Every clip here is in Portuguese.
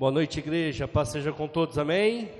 Boa noite, igreja. Paz seja com todos, amém?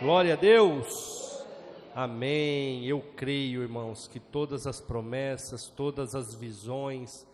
Glória a Deus. Amém. Eu creio, irmãos, que todas as promessas, todas as visões,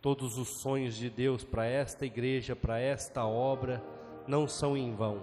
todos os sonhos de Deus para esta igreja, para esta obra, não são em vão.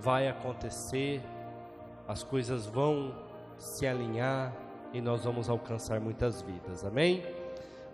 Vai acontecer, as coisas vão se alinhar e nós vamos alcançar muitas vidas, amém?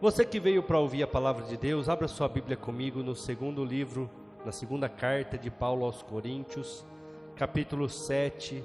Você que veio para ouvir a palavra de Deus, abra sua Bíblia comigo no segundo livro, na segunda carta de Paulo aos Coríntios, capítulo 7,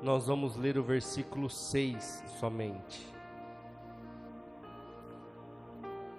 nós vamos ler o versículo 6 somente.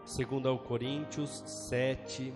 2 aos Coríntios 7,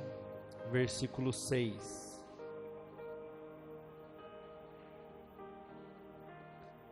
versículo 6.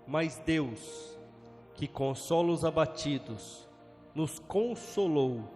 Mas Deus, que consola os abatidos, nos consolou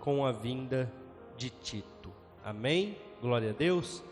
com a vinda de Tito. Amém? Glória a Deus.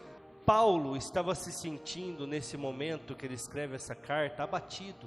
Paulo estava se sentindo nesse momento que ele escreve essa carta abatido.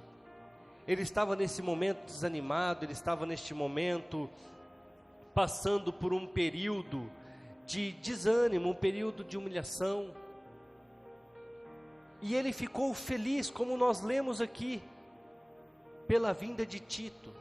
Ele estava nesse momento desanimado, ele estava neste momento passando por um período de desânimo, um período de humilhação. E ele ficou feliz, como nós lemos aqui, pela vinda de Tito.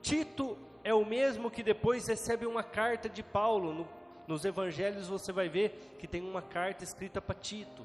Tito é o mesmo que depois recebe uma carta de Paulo. Nos evangelhos você vai ver que tem uma carta escrita para Tito.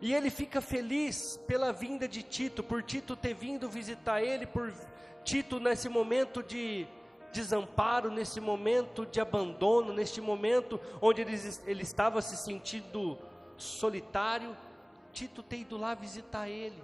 E ele fica feliz pela vinda de Tito, por Tito ter vindo visitar ele, por Tito nesse momento de desamparo, nesse momento de abandono, neste momento onde ele estava se sentindo solitário, Tito ter ido lá visitar ele,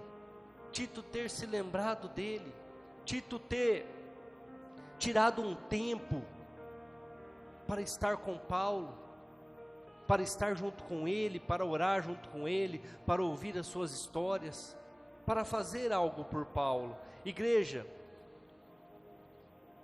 Tito ter se lembrado dele, Tito ter tirado um tempo para estar com Paulo, para estar junto com ele, para orar junto com ele, para ouvir as suas histórias, para fazer algo por Paulo. Igreja,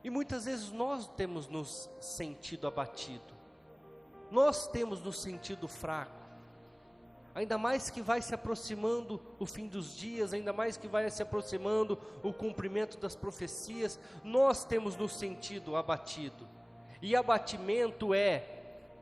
e muitas vezes nós temos nos sentido abatido, nós temos nos sentido fraco, ainda mais que vai se aproximando o fim dos dias, ainda mais que vai se aproximando o cumprimento das profecias, nós temos nos sentido abatido. E abatimento é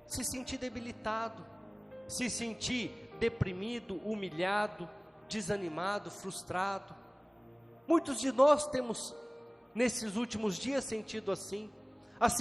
se sentir debilitado, se sentir deprimido, humilhado, desanimado, frustrado. Muitos de nós temos nesses últimos dias sentido assim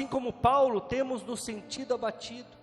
como Paulo temos nos sentido abatido,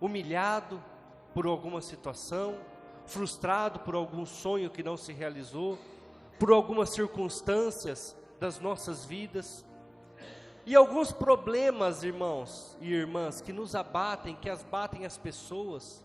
humilhado por alguma situação, frustrado por algum sonho que não se realizou, por algumas circunstâncias das nossas vidas. E alguns problemas, irmãos e irmãs, que nos abatem, que abatem as pessoas,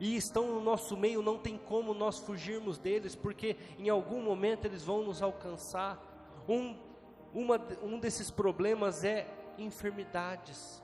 e estão no nosso meio, não tem como nós fugirmos deles, porque em algum momento eles vão nos alcançar. Um desses problemas é enfermidades.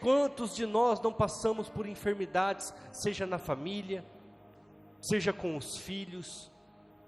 Quantos de nós não passamos por enfermidades, seja na família, seja com os filhos,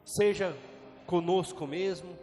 seja conosco mesmo,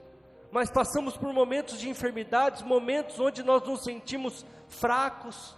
mas passamos por momentos de enfermidades, momentos onde nós nos sentimos fracos,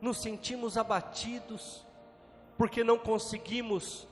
nos sentimos abatidos, porque não conseguimos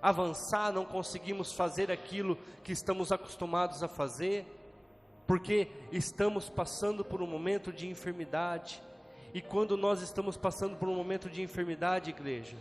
avançar, não conseguimos fazer aquilo que estamos acostumados a fazer, porque estamos passando por um momento de enfermidade. E quando nós estamos passando por um momento de enfermidade, igreja,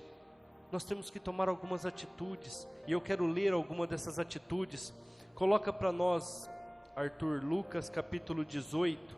nós temos que tomar algumas atitudes, e eu quero ler alguma dessas atitudes. Coloca para nós, Arthur, Lucas capítulo 18,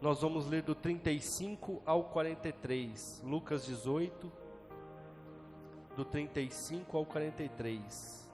nós vamos ler do 35 ao 43, Lucas 18, do 35 ao 43.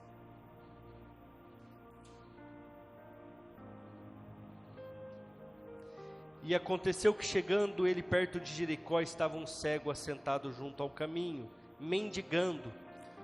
E aconteceu que chegando ele perto de Jericó, estava um cego assentado junto ao caminho, mendigando.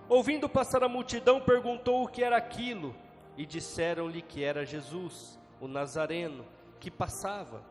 Ouvindo passar a multidão, perguntou o que era aquilo, e disseram-lhe que era Jesus, o Nazareno, que passava.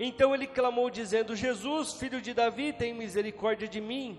Então ele clamou dizendo: Jesus, filho de Davi, tem misericórdia de mim.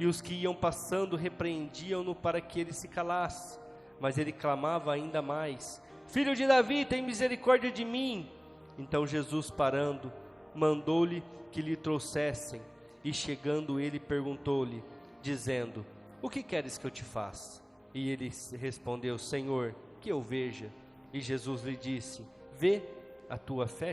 E os que iam passando repreendiam-no para que ele se calasse, mas ele clamava ainda mais: Filho de Davi, tem misericórdia de mim. Então Jesus, parando, mandou-lhe que lhe trouxessem, e chegando ele perguntou-lhe, dizendo: O que queres que eu te faça? E ele respondeu: Senhor, que eu veja. E Jesus lhe disse: Vê, a tua fé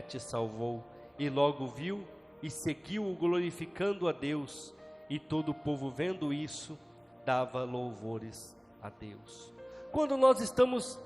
te salvou. E logo viu e seguiu-o glorificando a Deus, e todo o povo vendo isso, dava louvores a Deus. Quando nós estamos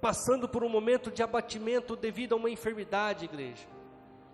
passando por um momento de abatimento devido a uma enfermidade, igreja,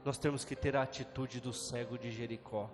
nós temos que ter a atitude do cego de Jericó.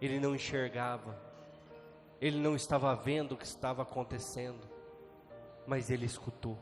Ele não enxergava, ele não estava vendo o que estava acontecendo, mas ele escutou.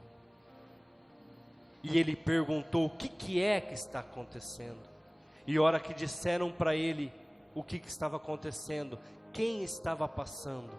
E ele perguntou: o que é que está acontecendo? E a hora que disseram para ele o que estava acontecendo, quem estava passando,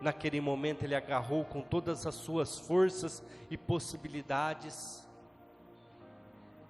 naquele momento ele agarrou com todas as suas forças e possibilidades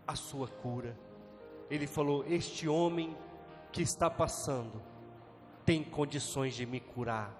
a sua cura. Ele falou: este homem que está passando tem condições de me curar.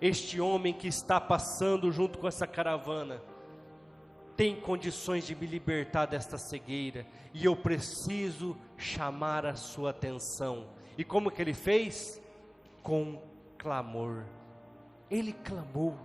Este homem que está passando junto com essa caravana tem condições de me libertar desta cegueira, e eu preciso chamar a sua atenção. E como que ele fez? Com clamor. Ele clamou.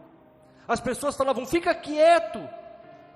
As pessoas falavam: fica quieto,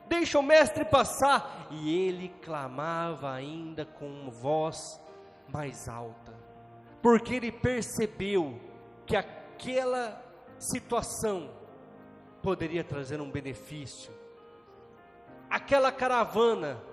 deixa o mestre passar. E ele clamava ainda com voz mais alta, porque ele percebeu que aquela situação poderia trazer um benefício. Aquela caravana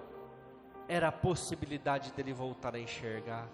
era a possibilidade dele voltar a enxergar.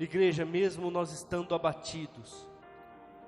Igreja, mesmo nós estando abatidos,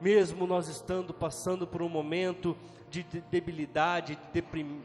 mesmo nós estando passando por um momento de debilidade,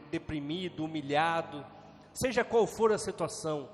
deprimido, humilhado, seja qual for a situação,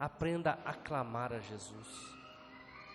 aprenda a clamar a Jesus,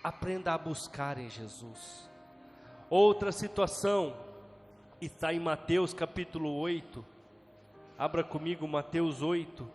aprenda a buscar em Jesus. Outra situação está em Mateus capítulo 8, abra comigo Mateus 8,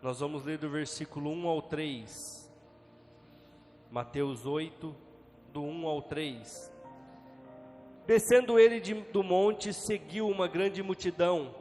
nós vamos ler do versículo 1 ao 3, Mateus 8, do 1 ao 3, descendo ele do monte, seguiu uma grande multidão,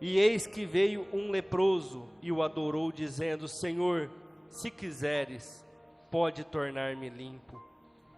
e eis que veio um leproso, e o adorou, dizendo: Senhor, se quiseres, pode tornar-me limpo.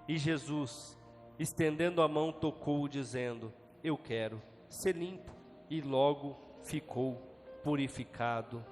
E Jesus, estendendo a mão, tocou-o, dizendo: eu quero ser limpo. E logo ficou purificado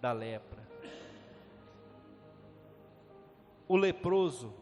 da lepra. O leproso,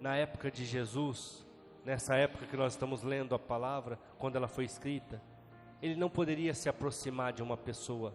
na época de Jesus, nessa época que nós estamos lendo a palavra, quando ela foi escrita, ele não poderia se aproximar de uma pessoa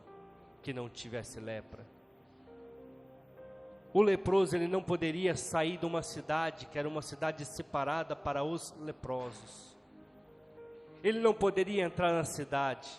que não tivesse lepra. O leproso, ele não poderia sair de uma cidade, que era uma cidade separada para os leprosos. Ele não poderia entrar na cidade.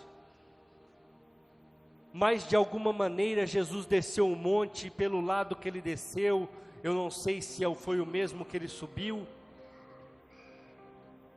Mas de alguma maneira Jesus desceu um monte, e pelo lado que ele desceu, eu não sei se foi o mesmo que ele subiu,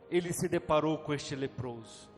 ele se deparou com este leproso.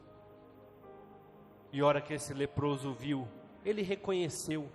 E a hora que esse leproso viu, ele reconheceu: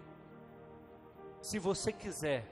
se você quiser,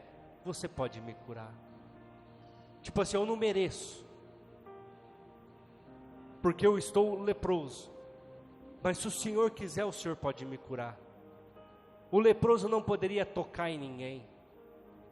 você pode me curar. Tipo assim, eu não mereço, porque eu estou leproso, mas se o Senhor quiser, o Senhor pode me curar. O leproso não poderia tocar em ninguém.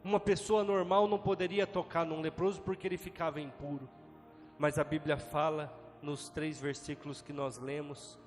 Uma pessoa normal não poderia tocar num leproso, porque ele ficava impuro. Mas a Bíblia fala, nos 3 versículos que nós lemos,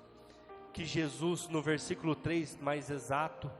que Jesus, no versículo 3 mais exato,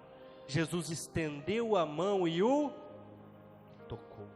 Jesus estendeu a mão e o tocou.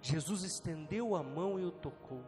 Jesus estendeu a mão e o tocou.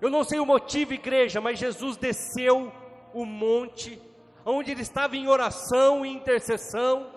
Eu não sei o motivo, igreja, mas Jesus desceu o monte, onde ele estava em oração e intercessão,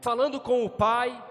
falando com o Pai.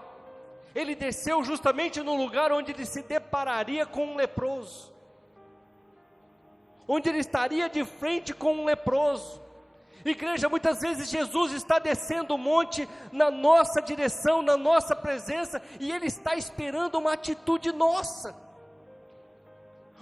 Ele desceu justamente no lugar onde ele se depararia com um leproso, onde ele estaria de frente com um leproso. Igreja, muitas vezes Jesus está descendo o monte na nossa direção, na nossa presença, e Ele está esperando uma atitude nossa.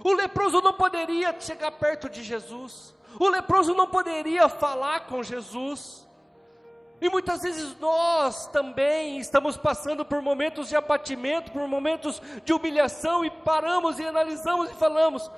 O leproso não poderia chegar perto de Jesus, o leproso não poderia falar com Jesus, e muitas vezes nós também estamos passando por momentos de abatimento, por momentos de humilhação, e paramos e analisamos e falamos: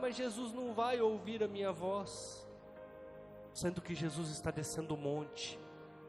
mas Jesus não vai ouvir a minha voz, sendo que Jesus está descendo o monte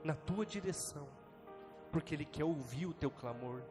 na tua direção, porque Ele quer ouvir o teu clamor.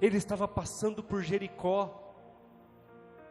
Ele estava passando por Jericó,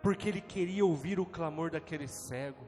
porque Ele queria ouvir o clamor daquele cego.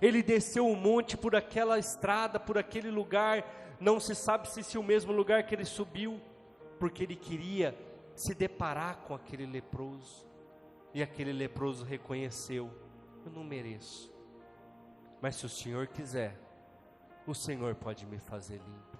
Ele desceu o monte por aquela estrada, por aquele lugar, não se sabe se o mesmo lugar que ele subiu, porque ele queria se deparar com aquele leproso, e aquele leproso reconheceu: eu não mereço, mas se o Senhor quiser, o Senhor pode me fazer limpo.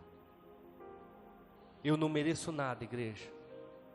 Eu não mereço nada, igreja,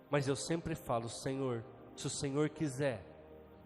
mas eu sempre falo: Senhor, se o Senhor quiser,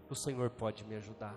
o Senhor pode me ajudar.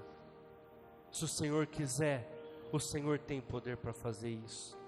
Se o Senhor quiser, o Senhor tem poder para fazer isso.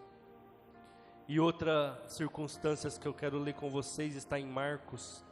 E outra circunstância que eu quero ler com vocês está em Marcos,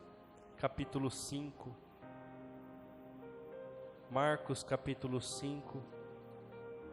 capítulo 5. Marcos, capítulo 5,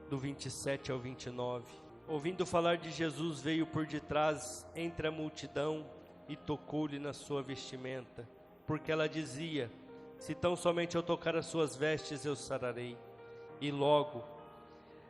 do 27 ao 29. Ouvindo falar de Jesus, veio por detrás entre a multidão e tocou-lhe na sua vestimenta, porque ela dizia: se tão somente eu tocar as suas vestes, eu sararei. E logo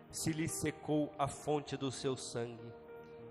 se lhe secou a fonte do seu sangue,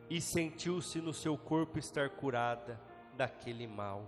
e sentiu-se no seu corpo estar curada daquele mal.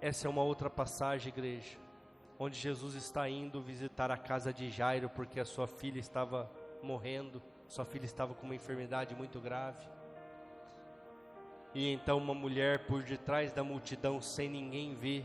Essa é uma outra passagem, igreja, onde Jesus está indo visitar a casa de Jairo, porque a sua filha estava morrendo, sua filha estava com uma enfermidade muito grave. E então uma mulher por detrás da multidão, sem ninguém ver,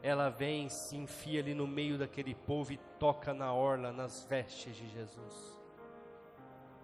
ela vem, se enfia ali no meio daquele povo e toca na orla, nas vestes de Jesus.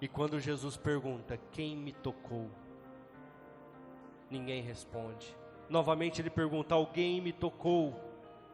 E quando Jesus pergunta: quem me tocou? Ninguém responde. Novamente ele pergunta: alguém me tocou?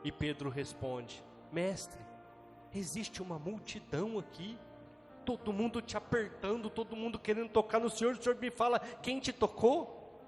E Pedro responde: mestre, existe uma multidão aqui, todo mundo te apertando, todo mundo querendo tocar no Senhor, o Senhor me fala: quem te tocou?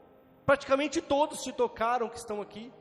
Praticamente todos te tocaram que estão aqui.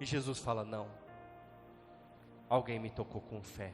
E Jesus fala: não, alguém me tocou com fé,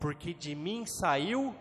porque de mim saiu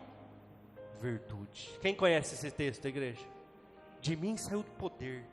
virtude. Quem conhece esse texto, igreja? De mim saiu poder.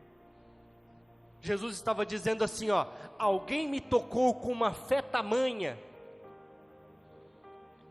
Jesus estava dizendo assim, ó: alguém me tocou com uma fé tamanha,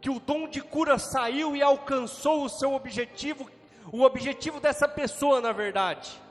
que o dom de cura saiu e alcançou o seu objetivo, o objetivo dessa pessoa, na verdade,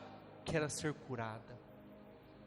que era ser curada.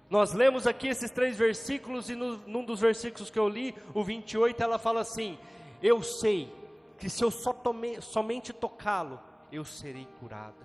Nós lemos aqui esses 3 versículos, e num dos versículos que eu li, o 28, ela fala assim: eu sei que se eu somente tocá-lo, eu serei curada.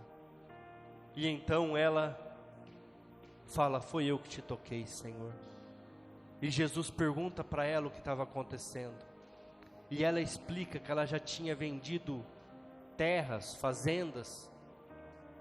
E então ela fala: foi eu que te toquei, Senhor. E Jesus pergunta para ela o que estava acontecendo, e ela explica que ela já tinha vendido terras, fazendas,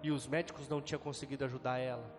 e os médicos não tinham conseguido ajudar ela,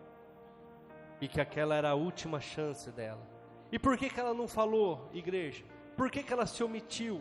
e que aquela era a última chance dela. E por que ela não falou, igreja? Por que ela se omitiu?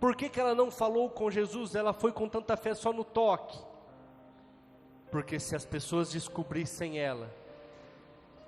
Por que ela não falou com Jesus? Ela foi com tanta fé só no toque. Porque se as pessoas descobrissem ela,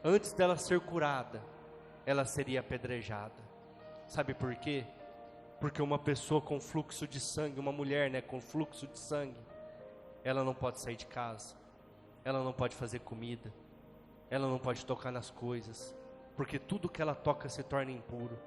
antes dela ser curada, ela seria apedrejada. Sabe por quê? Porque uma pessoa com fluxo de sangue, uma mulher, né, com fluxo de sangue, ela não pode sair de casa, ela não pode fazer comida, ela não pode tocar nas coisas, porque tudo que ela toca se torna impuro.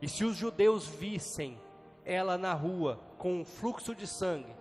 E se os judeus vissem ela na rua com um fluxo de sangue,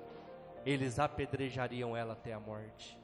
eles apedrejariam ela até a morte.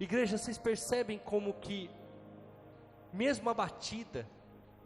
Igreja, vocês percebem como que, mesmo abatida,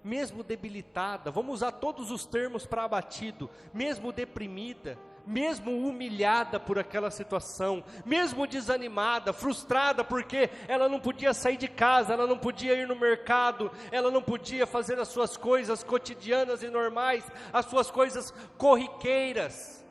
mesmo debilitada, vamos usar todos os termos para abatido, mesmo deprimida, mesmo humilhada por aquela situação, mesmo desanimada, frustrada, porque ela não podia sair de casa, ela não podia ir no mercado, ela não podia fazer as suas coisas cotidianas e normais, as suas coisas corriqueiras.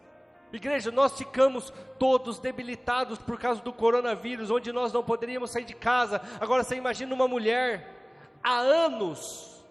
Igreja, nós ficamos todos debilitados por causa do coronavírus, onde nós não poderíamos sair de casa. Agora você imagina uma mulher há anos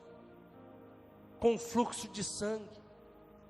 com fluxo de sangue,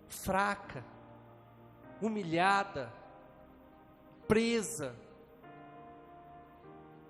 fraca, humilhada, presa,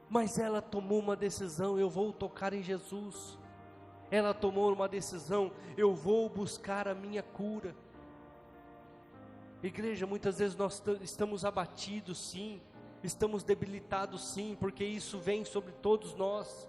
mas ela tomou uma decisão: eu vou tocar em Jesus. Ela tomou uma decisão: eu vou buscar a minha cura. Igreja, muitas vezes nós estamos abatidos, sim, estamos debilitados, sim, porque isso vem sobre todos nós,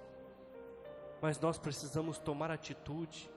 mas nós precisamos tomar atitude.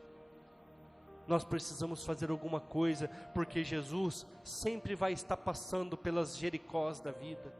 Nós precisamos fazer alguma coisa, porque Jesus sempre vai estar passando pelas Jericós da vida.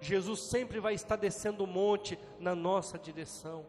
Jesus sempre vai estar descendo o monte na nossa direção.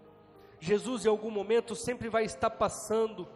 Jesus em algum momento sempre vai estar passando.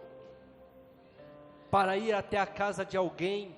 para ir até a casa de alguém,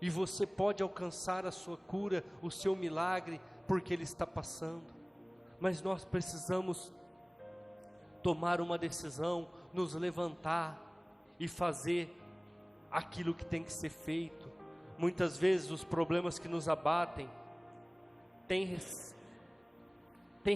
e você pode alcançar a sua cura, o seu milagre, porque ele está passando. Mas nós precisamos tomar uma decisão, nos levantar e fazer aquilo que tem que ser feito. Muitas vezes os problemas que nos abatem têm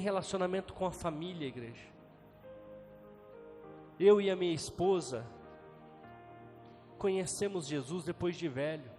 relacionamento com a família, igreja. Eu e a minha esposa conhecemos Jesus depois de velho,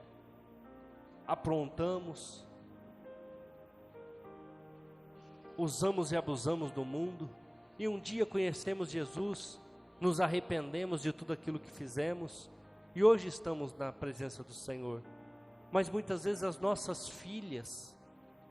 aprontamos, usamos e abusamos do mundo, e um dia conhecemos Jesus, nos arrependemos de tudo aquilo que fizemos, e hoje estamos na presença do Senhor. Mas muitas vezes as nossas filhas,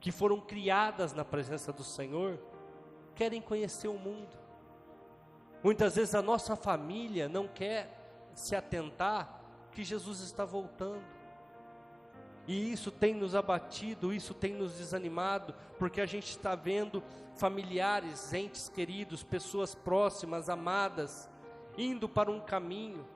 que foram criadas na presença do Senhor, querem conhecer o mundo. Muitas vezes a nossa família não quer se atentar que Jesus está voltando. E isso tem nos abatido, isso tem nos desanimado, porque a gente está vendo familiares, entes queridos, pessoas próximas, amadas, indo para um caminho,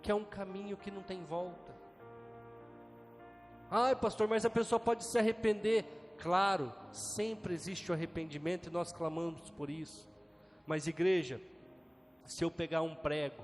que é um caminho que não tem volta. Ai, pastor, mas a pessoa pode se arrepender. Claro, sempre existe o arrependimento e nós clamamos por isso. Mas igreja, se eu pegar um prego,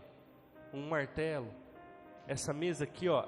um martelo, essa mesa aqui, ó,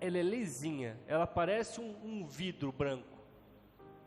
ela é lisinha, ela parece um vidro branco,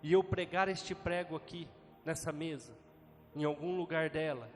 e eu pregar este prego aqui, nessa mesa, em algum lugar dela,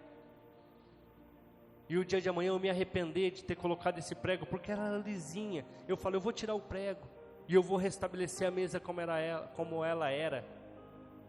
e o dia de amanhã eu me arrepender de ter colocado esse prego, porque ela era lisinha, eu falo, eu vou tirar o prego, e eu vou restabelecer a mesa como ela era,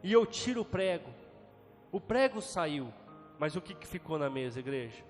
e eu tiro o prego saiu, mas o que ficou na mesa, igreja?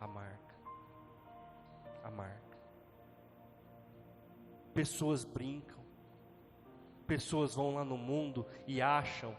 A marca. Pessoas brincam, pessoas vão lá no mundo e acham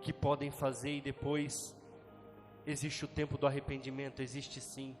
que podem fazer, e depois existe o tempo do arrependimento, existe sim,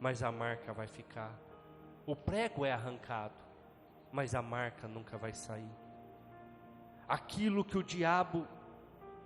mas a marca vai ficar. O prego é arrancado, mas a marca nunca vai sair. Aquilo que o diabo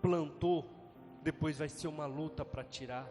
plantou, depois vai ser uma luta para tirar.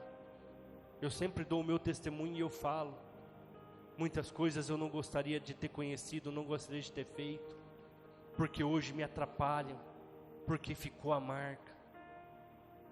Eu sempre dou o meu testemunho e eu falo, muitas coisas eu não gostaria de ter conhecido, não gostaria de ter feito, porque hoje me atrapalham, porque ficou a marca,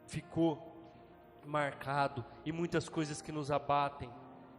ficou marcado, e muitas coisas que nos abatem,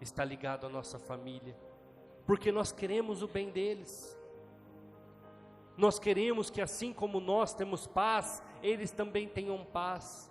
está ligado à nossa família, porque nós queremos o bem deles, nós queremos que assim como nós temos paz, eles também tenham paz,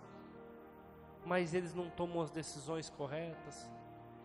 mas eles não tomam as decisões corretas,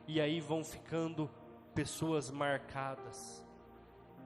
e aí vão ficando pessoas marcadas,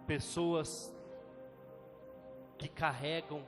pessoas que carregam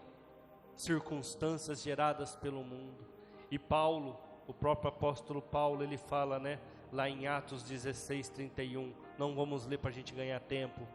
circunstâncias geradas pelo mundo. E Paulo, o próprio apóstolo Paulo, ele fala, né, lá em Atos 16:31, não vamos ler para a gente ganhar tempo: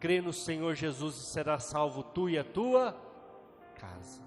crê no Senhor Jesus e será salvo tu e a tua casa.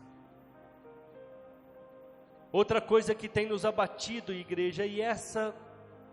Outra coisa que tem nos abatido, igreja, e essa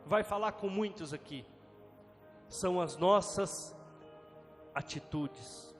vai falar com muitos aqui, são as nossas atitudes.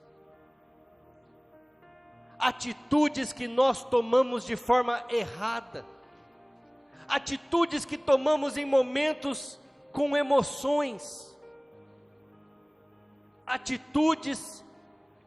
Atitudes que nós tomamos de forma errada, atitudes que tomamos em momentos com emoções, atitudes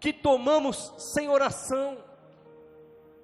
que tomamos sem oração,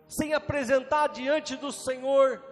sem apresentar diante do Senhor,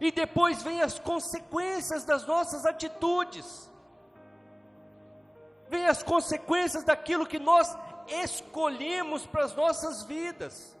e depois vem as consequências das nossas atitudes, vem as consequências daquilo que nós escolhemos para as nossas vidas.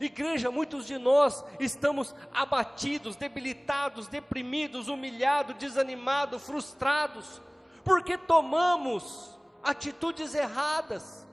Igreja, muitos de nós estamos abatidos, debilitados, deprimidos, humilhados, desanimados, frustrados, porque tomamos atitudes erradas.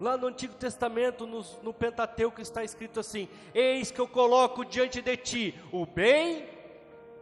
Lá no Antigo Testamento, no Pentateuco, está escrito assim: eis que eu coloco diante de ti o bem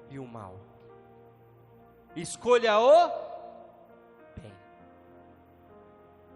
e o mal, escolha o bem,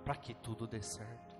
para que tudo dê certo.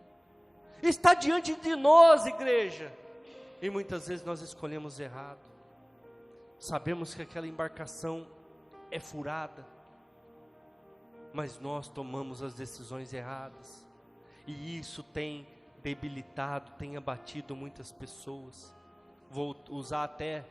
Está diante de nós, igreja, e muitas vezes nós escolhemos errado. Sabemos que aquela embarcação é furada, mas nós tomamos as decisões erradas, e isso tem debilitado, tem abatido muitas pessoas. Vou usar até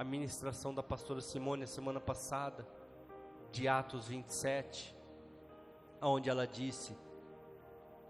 a ministração da pastora Simone a semana passada, de Atos 27, onde ela disse: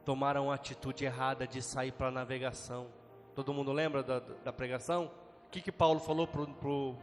tomaram a atitude errada de sair para a navegação. Todo mundo lembra da pregação? O que Paulo falou pro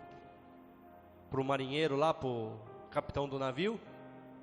marinheiro lá, pro capitão do navio?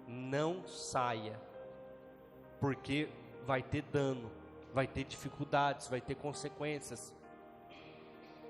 Não saia, porque vai ter dano, vai ter dificuldades, vai ter consequências.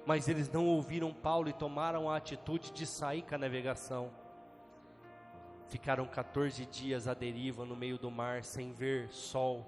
Mas eles não ouviram Paulo e tomaram a atitude de sair com a navegação. Ficaram 14 dias à deriva no meio do mar, sem ver sol,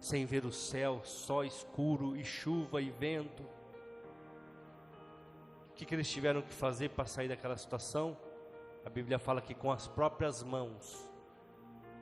sem ver o céu, só escuro e chuva e vento. O que eles tiveram que fazer para sair daquela situação? A Bíblia fala que com as próprias mãos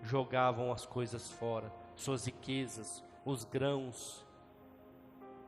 jogavam as coisas fora, suas riquezas, os grãos,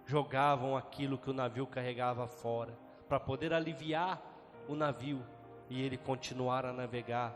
jogavam aquilo que o navio carregava fora, para poder aliviar o navio e ele continuar a navegar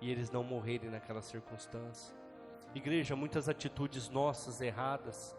e eles não morrerem naquela circunstância. Igreja, muitas atitudes nossas erradas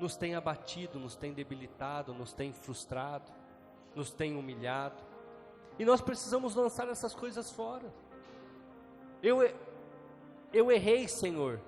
nos têm abatido, nos têm debilitado, nos têm frustrado, nos têm humilhado, e nós precisamos lançar essas coisas fora. Eu errei, Senhor,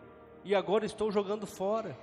e agora estou jogando fora.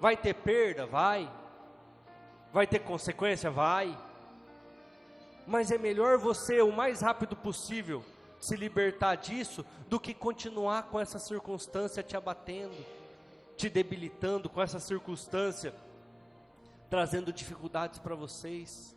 Vai ter perda? Vai. Vai ter consequência? Vai. Mas é melhor você, o mais rápido possível, se libertar disso, do que continuar com essa circunstância te abatendo, te debilitando, com essa circunstância trazendo dificuldades para vocês.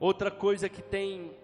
Outra coisa que tem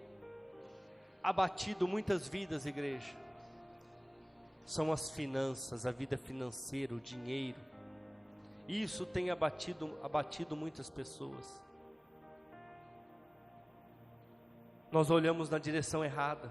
abatido muitas vidas, igreja, são as finanças, a vida financeira, o dinheiro. Isso tem abatido muitas pessoas. Nós olhamos na direção errada.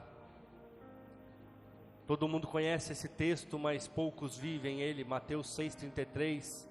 Todo mundo conhece esse texto, mas poucos vivem ele. Mateus 6,33.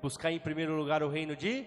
Buscar em primeiro lugar o reino de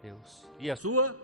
Deus e a sua,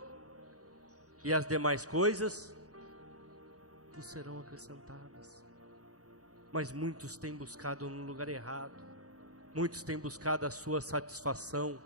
e as demais coisas vos serão acrescentadas. Mas muitos têm buscado no lugar errado. Muitos têm buscado a sua satisfação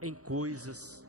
em coisas,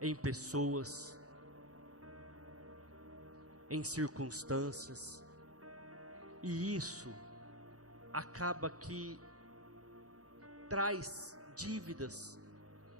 em pessoas, em circunstâncias. E isso acaba que traz dívidas,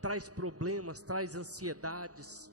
traz problemas, traz ansiedades.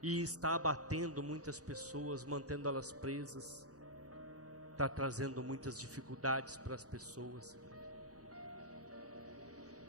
E está abatendo muitas pessoas, mantendo elas presas. Está trazendo muitas dificuldades para as pessoas.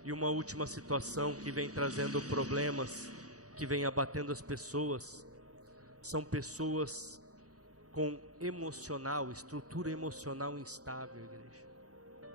E uma última situação que vem trazendo problemas, que vem abatendo as pessoas, são pessoas com estrutura emocional instável, igreja.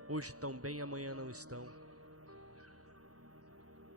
Hoje estão bem, amanhã não estão.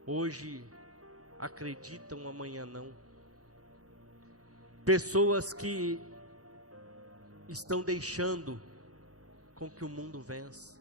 Hoje acreditam, amanhã não. Pessoas que estão deixando com que o mundo vença.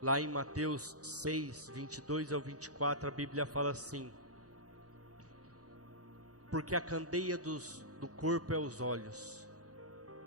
Lá em Mateus 6, 22 ao 24, a Bíblia fala assim: porque a candeia do corpo é os olhos.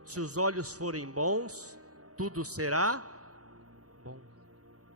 Se os olhos forem bons, tudo será bom.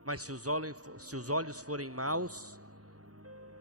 Mas se os olhos forem maus,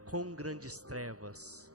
com grandes trevas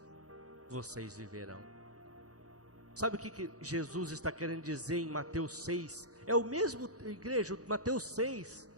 vocês viverão. Sabe o que Jesus está querendo dizer em Mateus 6? É o mesmo, igreja, Mateus 6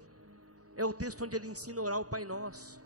é o texto onde ele ensina a orar o Pai Nosso.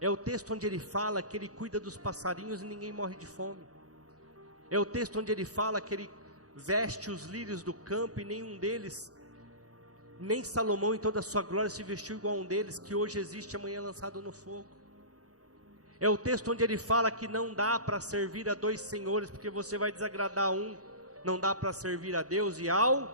É o texto onde ele fala que ele cuida dos passarinhos e ninguém morre de fome. É o texto onde ele fala que ele veste os lírios do campo e nenhum deles, nem Salomão em toda a sua glória se vestiu igual a um deles, que hoje existe, amanhã é lançado no fogo. É o texto onde ele fala que não dá para servir a dois senhores, porque você vai desagradar um. Não dá para servir a Deus e ao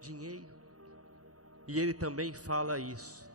dinheiro. E ele também fala isso.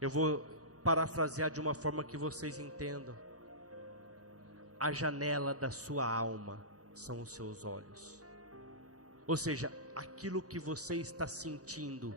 Eu vou parafrasear de uma forma que vocês entendam. A janela da sua alma são os seus olhos. Ou seja, aquilo que você está sentindo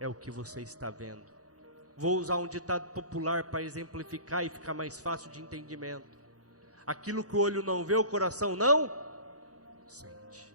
é o que você está vendo. Vou usar um ditado popular para exemplificar e ficar mais fácil de entendimento. Aquilo que o olho não vê, o coração não sente.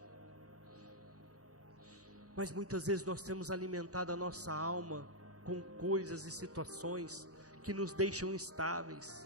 Mas muitas vezes nós temos alimentado a nossa alma com coisas e situações que nos deixam instáveis.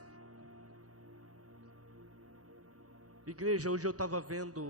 Igreja, hoje eu estava vendo,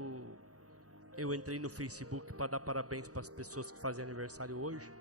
eu entrei no Facebook para dar parabéns para as pessoas que fazem aniversário hoje,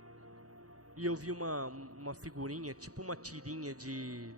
e eu vi uma figurinha, tipo uma tirinha de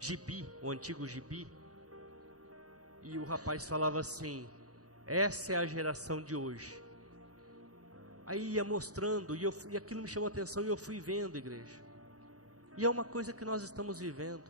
gibi, o antigo gibi, e o rapaz falava assim: essa é a geração de hoje. Aí ia mostrando, e aquilo me chamou a atenção, e eu fui vendo, igreja, e é uma coisa que nós estamos vivendo.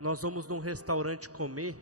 Nós vamos num restaurante comer,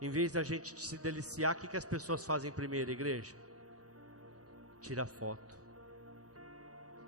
em vez da gente se deliciar, o que as pessoas fazem primeiro, igreja? Tira foto.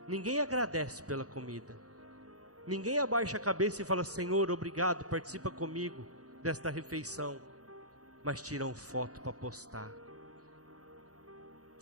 Ninguém agradece pela comida, ninguém abaixa a cabeça e fala: Senhor, obrigado, participa comigo desta refeição. Mas tiram foto para postar.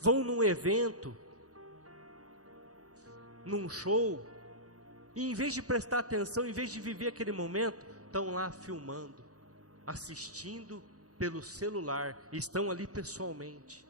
Vão num evento, num show, e em vez de prestar atenção, em vez de viver aquele momento, estão lá filmando, assistindo pelo celular, estão ali pessoalmente.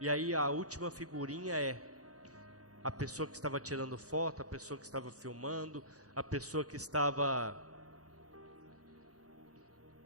E aí a última figurinha é a pessoa que estava tirando foto, a pessoa que estava filmando, a pessoa que estava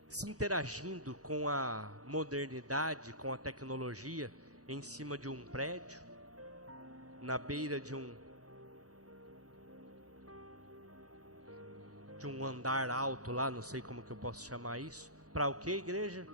se interagindo com a modernidade, com a tecnologia, em cima de um prédio, na beira de um andar alto lá, não sei como que eu posso chamar isso. Para o que, igreja?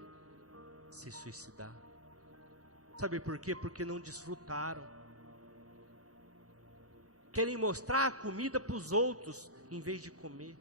Se suicidar. Sabe por quê? Porque não desfrutaram. Querem mostrar a comida para os outros, em vez de comer.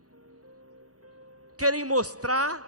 Querem mostrar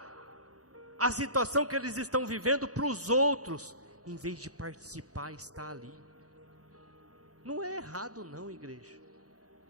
a situação que eles estão vivendo para os outros, em vez de participar, estar ali. Não é errado não, igreja,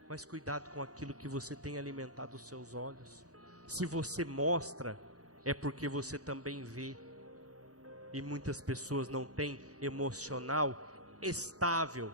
mas cuidado com aquilo que você tem alimentado os seus olhos. Se você mostra, é porque você também vê. E muitas pessoas não têm emocional estável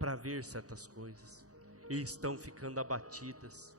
para ver certas coisas, e estão ficando abatidas.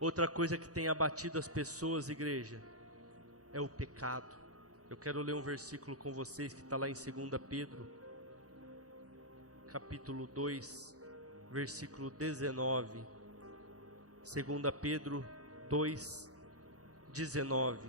Outra coisa que tem abatido as pessoas, igreja, é o pecado. Eu quero ler um versículo com vocês que está lá em 2 Pedro, capítulo 2, versículo 19. 2 Pedro 2, 19.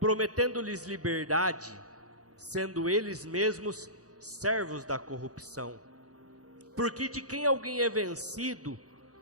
Prometendo-lhes liberdade, sendo eles mesmos servos da corrupção. Porque de quem alguém é vencido,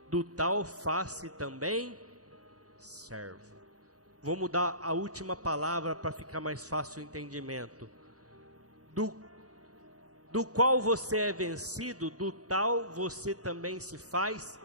do tal faz-se também servo. Vou mudar a última palavra para ficar mais fácil o entendimento. Do qual você é vencido, do tal você também se faz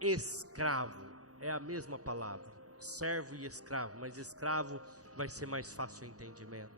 escravo. É a mesma palavra, servo e escravo, mas escravo vai ser mais fácil o entendimento.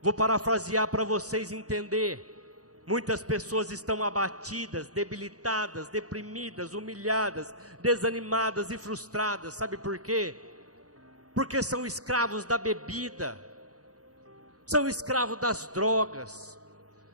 Vou parafrasear para vocês entenderem. Muitas pessoas estão abatidas, debilitadas, deprimidas, humilhadas, desanimadas e frustradas. Sabe por quê? Porque são escravos da bebida, são escravos das drogas,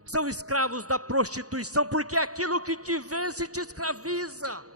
são escravos da prostituição, porque aquilo que te vence te escraviza.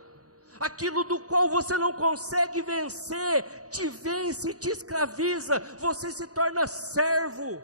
Aquilo do qual você não consegue vencer, te vence e te escraviza. Você se torna servo,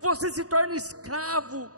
você se torna escravo.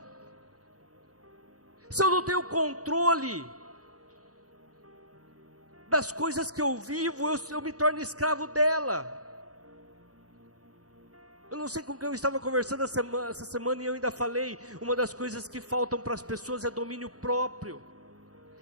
Se eu não tenho controle das coisas que eu vivo, eu me torno escravo dela. Eu não sei com quem eu estava conversando essa semana, e eu ainda falei, uma das coisas que faltam para as pessoas é domínio próprio,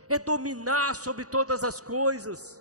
é dominar sobre todas as coisas,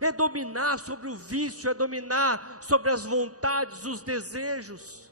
é dominar sobre o vício, é dominar sobre as vontades, os desejos.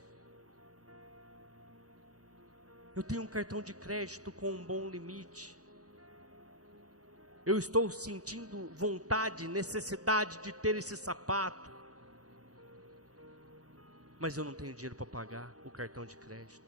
Eu tenho um cartão de crédito com um bom limite, eu estou sentindo vontade, necessidade de ter esse sapato, mas eu não tenho dinheiro para pagar o cartão de crédito,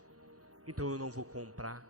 então eu não vou comprar,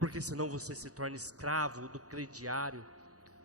porque senão você se torna escravo do crediário,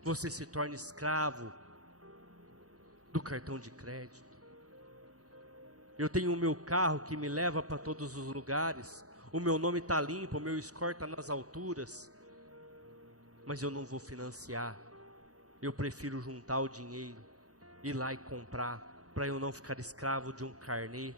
você se torna escravo do cartão de crédito. Eu tenho o meu carro que me leva para todos os lugares, o meu nome está limpo, o meu score está nas alturas, mas eu não vou financiar, eu prefiro juntar o dinheiro, ir lá e comprar para eu não ficar escravo de um carnê,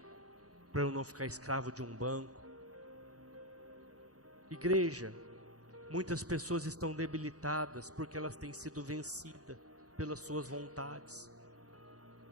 para eu não ficar escravo de um banco. Igreja, muitas pessoas estão debilitadas porque elas têm sido vencidas pelas suas vontades,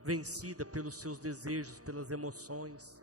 vencida pelos seus desejos, pelas emoções.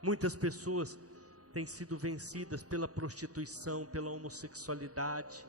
Muitas pessoas têm sido vencidas pela prostituição, pela homossexualidade,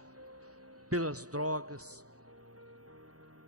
pelas drogas.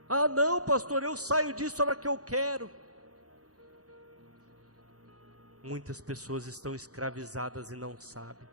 Ah não, pastor, eu saio disso a hora que eu quero. Muitas pessoas estão escravizadas e não sabem,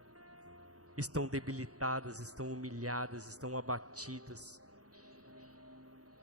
estão debilitadas, estão humilhadas, estão abatidas,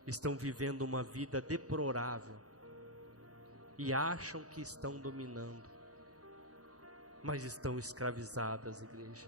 estão vivendo uma vida deplorável e acham que estão dominando, mas estão escravizadas, igreja.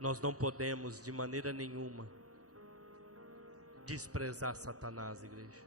Nós não podemos de maneira nenhuma desprezar Satanás, igreja.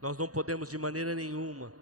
Nós não podemos de maneira nenhuma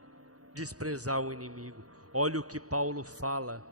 desprezar o inimigo. Olha o que Paulo fala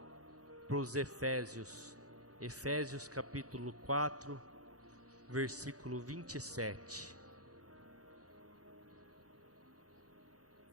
para os Efésios. Efésios capítulo 4, versículo 27.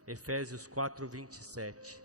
Efésios 4, 27.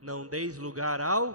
Não deis lugar ao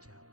diabo.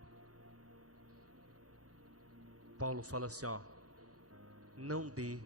Paulo fala assim, ó, não dê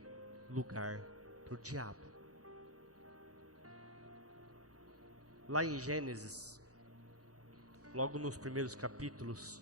lugar para o diabo. Lá em Gênesis, logo nos primeiros capítulos,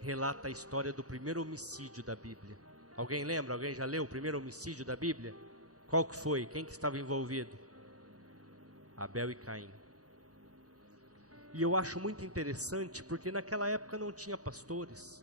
relata a história do primeiro homicídio da Bíblia. Alguém lembra? Alguém já leu o primeiro homicídio da Bíblia? Qual que foi? Quem que estava envolvido? Abel e Caim. E eu acho muito interessante, porque naquela época não tinha pastores,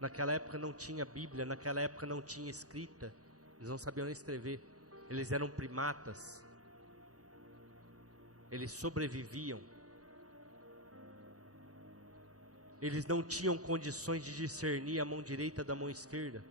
naquela época não tinha Bíblia, naquela época não tinha escrita, eles não sabiam nem escrever, eles eram primatas, eles sobreviviam, eles não tinham condições de discernir a mão direita da mão esquerda.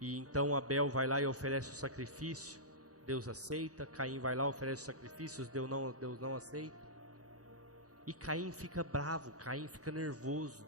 E então Abel vai lá e oferece o sacrifício, Deus aceita. Caim vai lá, oferece sacrifícios, Deus não aceita. E Caim fica bravo, Caim fica nervoso.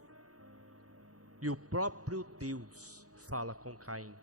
E o próprio Deus fala com Caim.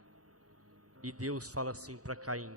E Deus fala assim para Caim: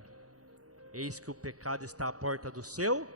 eis que o pecado está à porta do seu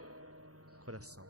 coração.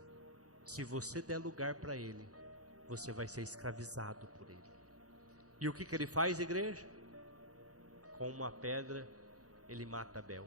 Se você der lugar para ele, você vai ser escravizado por ele. E o que ele faz, igreja? Com uma pedra ele mata Abel.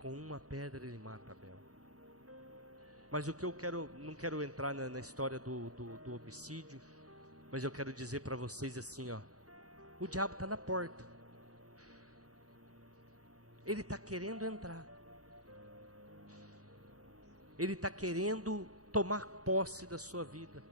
Com uma pedra ele mata Abel. Mas o que eu quero, não quero entrar na história do homicídio, mas eu quero dizer para vocês assim, ó, o diabo está na porta. Ele está querendo entrar. Ele está querendo tomar posse da sua vida.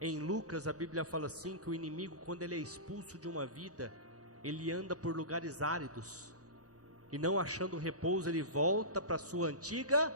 Em Lucas a Bíblia fala assim, que o inimigo, quando ele é expulso de uma vida, ele anda por lugares áridos, e não achando repouso, ele volta para sua antiga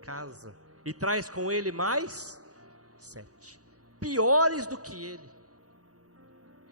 casa, e traz com ele mais 7, piores do que ele.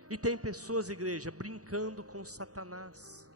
E tem pessoas, igreja, brincando com Satanás,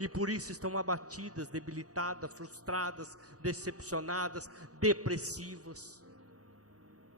e por isso estão abatidas, debilitadas, frustradas, decepcionadas, depressivas,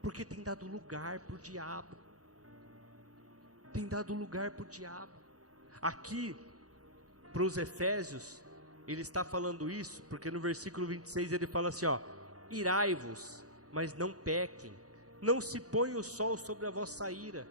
porque tem dado lugar para o diabo. Tem dado lugar para o diabo. Aqui, para os Efésios, ele está falando isso, porque no versículo 26 ele fala assim, ó: irai-vos, mas não pequem, não se ponha o sol sobre a vossa ira.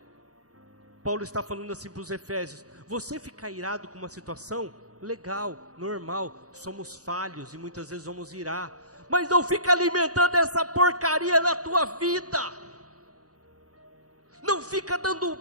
Paulo está falando assim para os Efésios: você ficar irado com uma situação, legal, normal, somos falhos e muitas vezes vamos irar, mas não fica alimentando essa porcaria na tua vida, não fica dando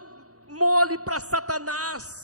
mole para Satanás.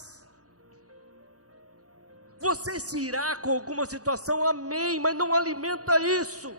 Você se irá com alguma situação, amém, mas não alimenta isso,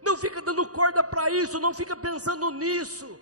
não fica dando corda para isso, não fica pensando nisso,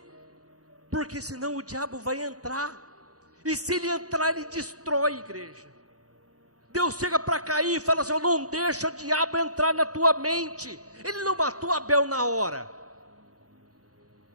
porque senão o diabo vai entrar, e se ele entrar, ele destrói, igreja. Deus chega para Caim e fala assim: não deixa o diabo entrar na tua mente. Ele não matou Abel na hora,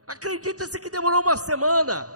acredita-se que demorou uma semana,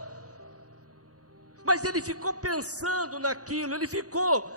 mas ele ficou pensando naquilo, ele ficou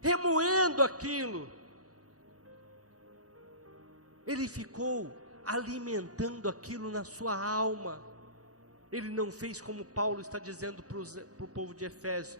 remoendo aquilo, ele ficou alimentando aquilo na sua alma. Ele não fez como Paulo está dizendo para o povo de Efésio: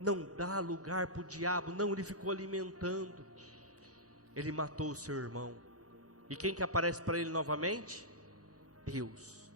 não dá lugar para o diabo. Não, ele ficou alimentando. Ele matou o seu irmão. E quem que aparece para ele novamente? Deus.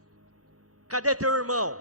Cadê teu irmão?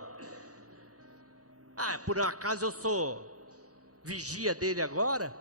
Ah, por acaso eu sou vigia dele agora?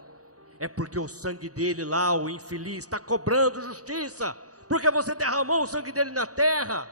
É porque o sangue dele lá, o infeliz, está cobrando justiça, porque você derramou o sangue dele na terra.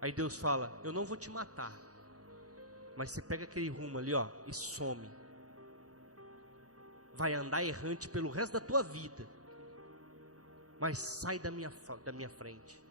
Aí Deus fala: eu não vou te matar, mas você pega aquele rumo ali, ó, e some. Vai andar errante pelo resto da tua vida, mas sai da minha frente.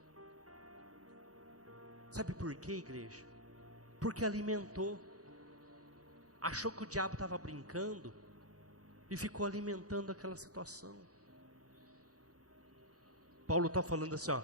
Sabe por quê, igreja? Porque alimentou. Achou que o diabo estava brincando e ficou alimentando aquela situação. Paulo está falando assim, ó: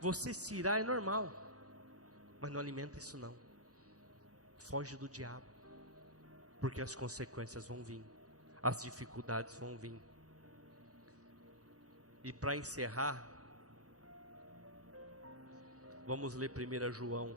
você se irá é normal, mas não alimenta isso não. Foge do diabo, porque as consequências vão vir, as dificuldades vão vir. E para encerrar, vamos ler 1 João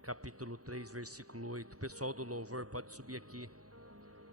capítulo 3, versículo 8. O pessoal do louvor pode subir aqui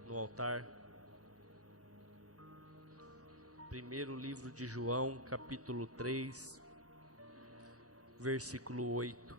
no altar. Primeiro livro de João, capítulo 3, versículo 8.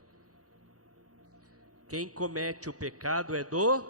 Quem comete o pecado é do...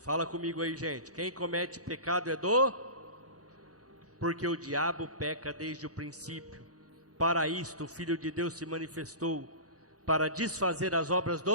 Fala comigo aí, gente. Quem comete pecado é do... Porque o diabo peca desde o princípio. Para isto o Filho de Deus se manifestou, para desfazer as obras do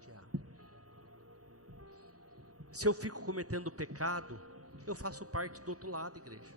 diabo. Se eu fico cometendo pecado, eu faço parte do outro lado, igreja.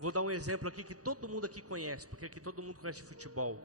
Vou dar um exemplo aqui que todo mundo aqui conhece, porque aqui todo mundo conhece futebol.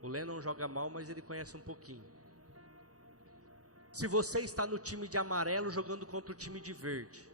O Lennon joga mal, mas ele conhece um pouquinho. Se você está no time de amarelo jogando contra o time de verde,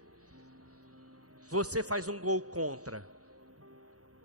você faz um gol contra.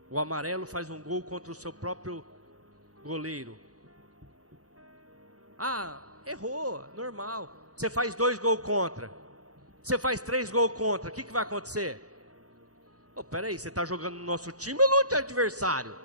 O amarelo faz um gol contra o seu próprio goleiro. Ah, errou, normal. Você faz 2 gols contra. Você faz 3 gols contra. O que vai acontecer? Oh, peraí, você está jogando no nosso time ou no outro adversário?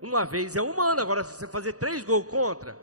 Uma vez é humano, agora se você fazer 3 gols contra,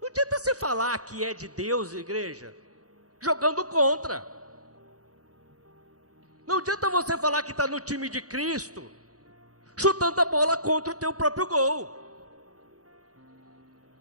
não adianta você falar que é de Deus, igreja, jogando contra. Não adianta você falar que está no time de Cristo, chutando a bola contra o teu próprio gol.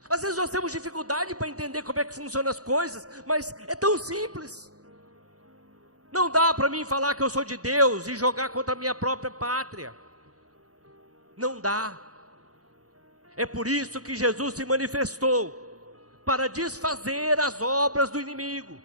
Às vezes nós temos dificuldade para entender como é que funcionam as coisas, mas é tão simples. Não dá para mim falar que eu sou de Deus e jogar contra a minha própria pátria. Não dá. É por isso que Jesus se manifestou, para desfazer as obras do inimigo.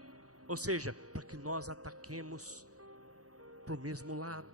Ou seja, para que nós ataquemos para o mesmo lado,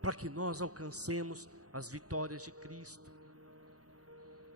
para que nós alcancemos as vitórias de Cristo.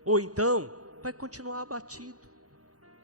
Ou então, vai continuar abatido,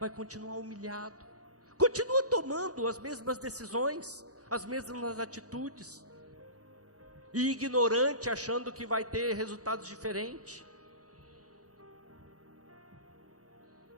vai continuar humilhado, continua tomando as mesmas decisões, as mesmas atitudes, e ignorante, achando que vai ter resultados diferentes.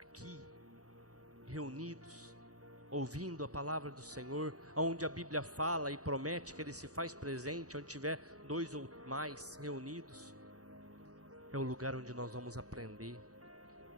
Aqui, reunidos, ouvindo a palavra do Senhor, onde a Bíblia fala e promete que Ele se faz presente, onde tiver 2 ou mais reunidos, é o lugar onde nós vamos aprender,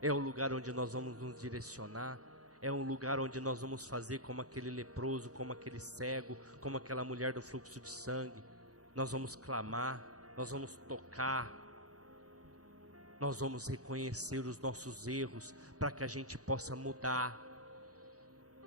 é o lugar onde nós vamos nos direcionar, é um lugar onde nós vamos fazer como aquele leproso, como aquele cego, como aquela mulher do fluxo de sangue. Nós vamos clamar, nós vamos tocar, nós vamos reconhecer os nossos erros, para que a gente possa mudar.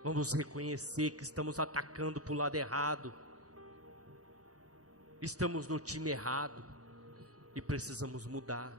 Vamos reconhecer que estamos atacando para o lado errado, estamos no time errado e precisamos mudar.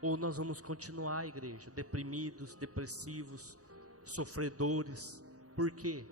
Ou nós vamos continuar, igreja, deprimidos, depressivos, sofredores. Por quê?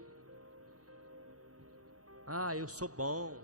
Ah, eu sou bom,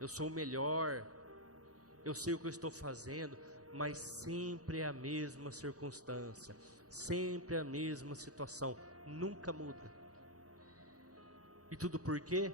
eu sou o melhor, eu sei o que eu estou fazendo, mas sempre é a mesma circunstância, sempre a mesma situação, nunca muda. E tudo por quê?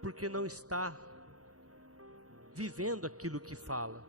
Porque não está vivendo aquilo que fala,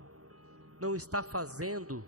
não está fazendo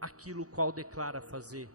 aquilo qual declara fazer.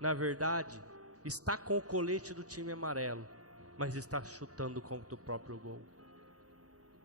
Na verdade, está com o colete do time amarelo, mas está chutando contra o próprio gol.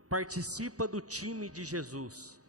Participa do time de Jesus,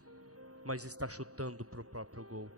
mas está chutando para o próprio gol.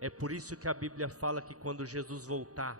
É por isso que a Bíblia fala que quando Jesus voltar,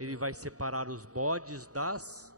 Ele vai separar os bodes das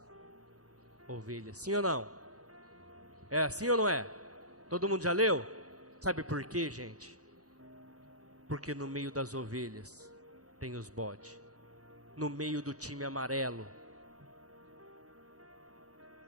ovelhas. Sim ou não? É assim ou não é? Todo mundo já leu? Sabe por quê, gente? Porque no meio das ovelhas tem os bodes. No meio do time amarelo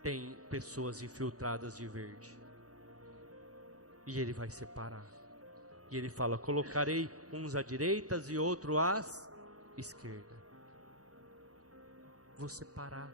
tem pessoas infiltradas de verde. E Ele vai separar. E Ele fala: colocarei uns à direita e outros à esquerda. Vou separar.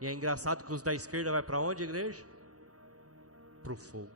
E é engraçado que os da esquerda vai para onde, igreja? Para o fogo.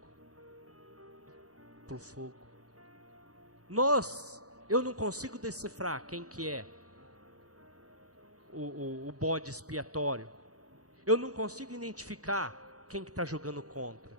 Para o fogo. Eu não consigo decifrar quem que é o bode expiatório. Eu não consigo identificar quem que está jogando contra.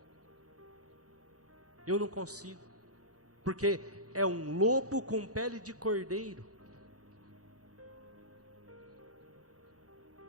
Eu não consigo. Porque é um lobo com pele de cordeiro.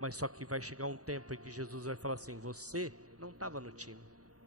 Mas só que vai chegar um tempo em que Jesus vai falar assim: você não estava no time,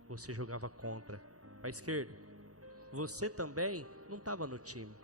você jogava contra, para a esquerda. Você também não estava no time.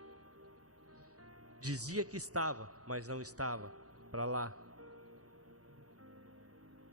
Dizia que estava, mas não estava, para lá.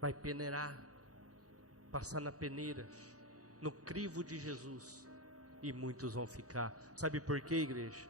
Vai peneirar, passar na peneira, no crivo de Jesus. E muitos vão ficar. Sabe por quê, igreja?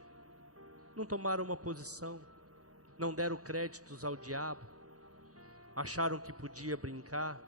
Não tomaram uma posição, não deram créditos ao diabo, acharam que podia brincar,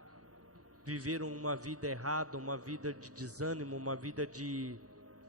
viveram uma vida errada, uma vida de desânimo, uma vida de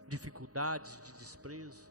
dificuldades, de desprezo,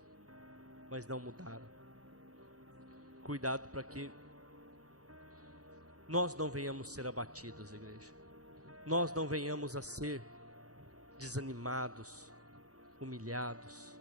mas não mudaram. Cuidado para que nós não venhamos ser abatidos, igreja. Nós não venhamos a ser desanimados, humilhados.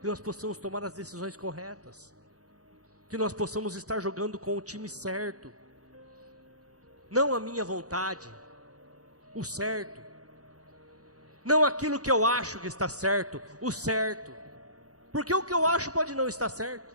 Que nós possamos tomar as decisões corretas. Que nós possamos estar jogando com o time certo. Não a minha vontade, o certo. Não aquilo que eu acho que está certo, o certo. Porque o que eu acho pode não estar certo.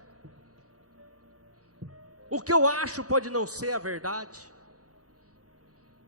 O que eu acho pode não ser a verdade.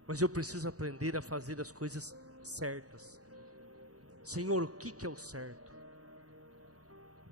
Mas eu preciso aprender a fazer as coisas certas. Senhor, o que é o certo?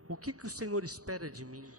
O que o Senhor espera de mim?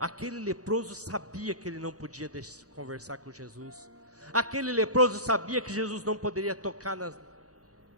Aquele leproso sabia que ele não podia conversar com Jesus. Aquele leproso sabia que Jesus não poderia tocar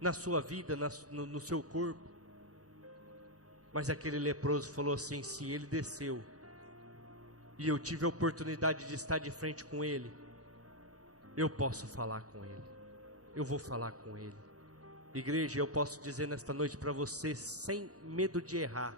na sua vida, no seu corpo. Mas aquele leproso falou assim: se ele desceu e eu tive a oportunidade de estar de frente com ele, eu posso falar com ele. Eu vou falar com ele. Igreja, eu posso dizer nesta noite para você, sem medo de errar: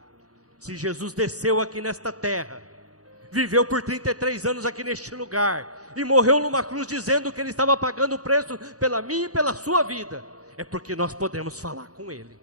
se Jesus desceu aqui nesta terra, viveu por 33 anos aqui neste lugar, e morreu numa cruz dizendo que Ele estava pagando o preço pela minha e pela sua vida, é porque nós podemos falar com Ele,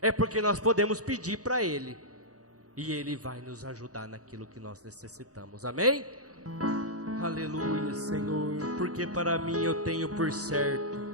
é porque nós podemos pedir para Ele, e Ele vai nos ajudar naquilo que nós necessitamos, amém? Aleluia, Senhor, porque para mim eu tenho por certo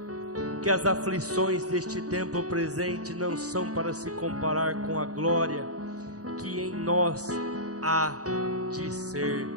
que as aflições deste tempo presente não são para se comparar com a glória que em nós há de ser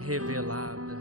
revelada.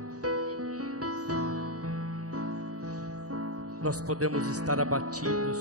Nós podemos estar abatidos,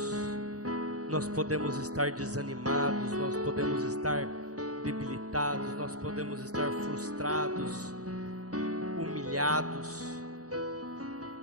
nós podemos estar desanimados, nós podemos estar debilitados, nós podemos estar frustrados, humilhados,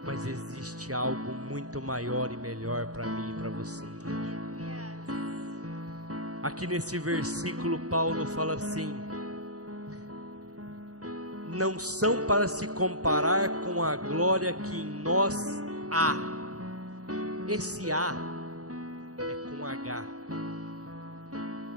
mas existe algo muito maior e melhor para mim e para você. Aqui nesse versículo Paulo fala assim: não são para se comparar com a glória que em nós há. Esse há é com H.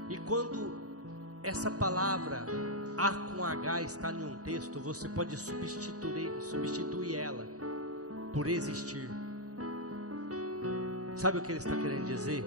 E quando essa palavra há com H está em um texto, você pode substituir ela por existir. Sabe o que ele está querendo dizer?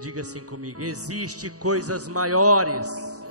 Diga assim comigo: existe coisas maiores,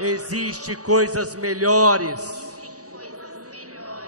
existe coisas melhores,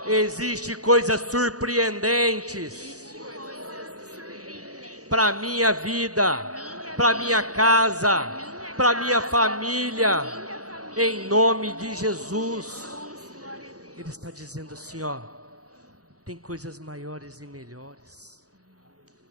existe coisas surpreendentes para minha vida, para minha casa, para minha família, em nome de Jesus. Ele está dizendo assim, ó, tem coisas maiores e melhores,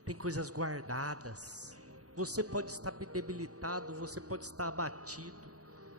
tem coisas guardadas. Você pode estar debilitado, você pode estar abatido,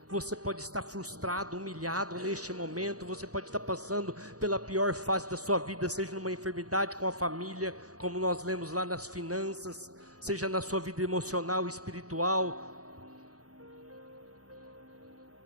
você pode estar frustrado, humilhado neste momento, você pode estar passando pela pior fase da sua vida, seja numa enfermidade com a família, como nós lemos lá nas finanças, seja na sua vida emocional, espiritual.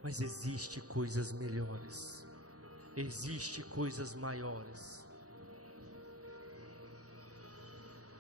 Mas existe coisas melhores, existe coisas maiores,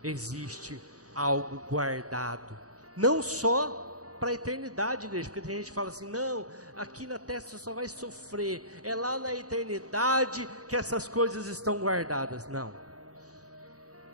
existe algo guardado, não só para a eternidade, igreja, porque tem gente que fala assim, não, aqui na terra você só vai sofrer, é lá na eternidade que essas coisas estão guardadas. Não,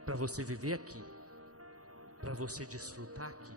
para você viver aqui, para você desfrutar aqui,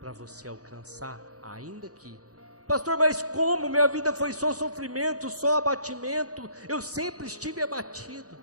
para você alcançar ainda aqui. Pastor, mas como? Minha vida foi só sofrimento, só abatimento, eu sempre estive abatido,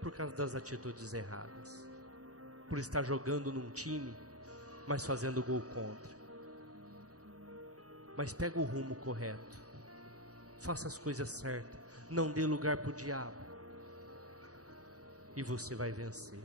por causa das atitudes erradas, por estar jogando num time, mas fazendo gol contra. Mas pega o rumo correto, faça as coisas certas, não dê lugar para o diabo, e você vai vencer.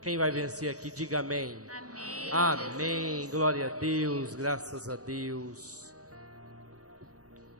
Quem vai vencer aqui, diga amém. Amém. Amém, glória a Deus, graças a Deus.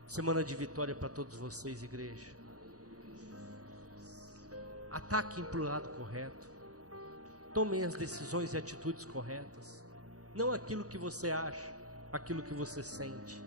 Semana de vitória para todos vocês, igreja. Ataquem para o lado correto, tomem as decisões e atitudes corretas, não aquilo que você acha, aquilo que você sente,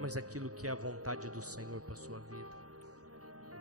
mas aquilo que é a vontade do Senhor para a sua vida.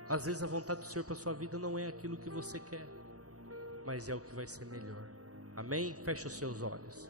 Às vezes a vontade do Senhor para a sua vida não é aquilo que você quer, mas é o que vai ser melhor. Amém? Feche os seus olhos.